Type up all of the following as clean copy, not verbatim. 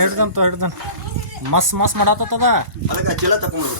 ಹಿಡ್ದಂತ ಮಸ್ ಮಸ್ ಮಾಡತ್ತದ ಚೀಲ ತಕೊಂಡ್ರು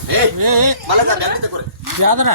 ಯಾವ್ದಾರ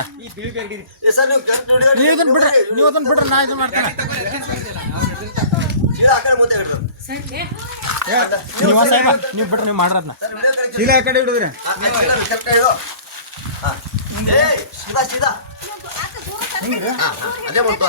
ನೀವು ಇದನ್ನ ಬಿಡ್ರಿ ನೀವು ಅದನ್ನ ಬಿಡ್ರಿ ನಾ ಇದನ್ನ ಮಾಡ್ತೇನೆ ನೀವು ಸಾಹೇಬ ನೀವು ಬಿಡ್ರಿ ನೀವು ಮಾಡ್ರದ್ನ ಚೀಲ ಆ ಕಡೆ ಹಿಡಿದ್ರಿ ಅದೇ ಮಾಡ್ತ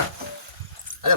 ಅದೇ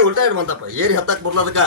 ಉಲ್ಟಾ ಇಡ್ ಬಂತಪ್ಪ ಏರಿ ಹತ್ತಾಕ್ ಬರ್ಲ ಅದಕ್ಕ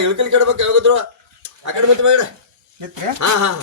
ಇಳ್ಕಲ್ ಕೆಡ್ಬೇಕು ಯಾವಾಗದ್ರು ಆ ಕಡೆ ಮತ್ತೆ ಬೇಡ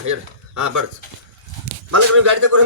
ಹೇಳಿ ಬೇಡ ಮಲಗ ನೀವು ಗಾಡಿ ತಗೋರಿ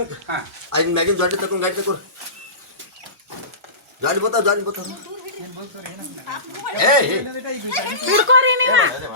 ಹಿಂಗೆ ಮ್ಯಾಗಿನ ಗಾಡಿ ತಗೊಂಡು ಗಾಡಿ ತಗೋರಿ ಗಾಡಿ ಬರ್ತಾವ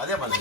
ಅದೇ ಮಾಡ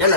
ಎಲ್ಲ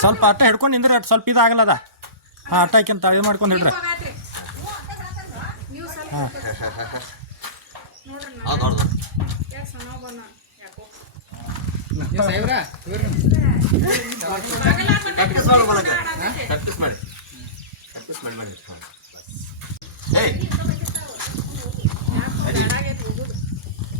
ಸ್ವಲ್ಪ ಅಟ್ಟ ಹಿಡ್ಕೊಂಡು ನಿಂದ್ರೆ ಸ್ವಲ್ಪ ಇದಾಗಲ್ಲದ ಅಟ್ಟ ಹಾಕ್ಯಂತ ಇದು ಮಾಡ್ಕೊಂಡು ಹಿಡ್ರಿ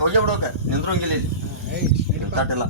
ಹೋಗಿ ಬಿಡೋಕ ನಿಂದ್ರಂಗಿಲ್ಲ ತಟ್ಟಿಲ್ಲ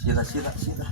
ಸೀದಾ ಸೀದಾ ಸೀದಾ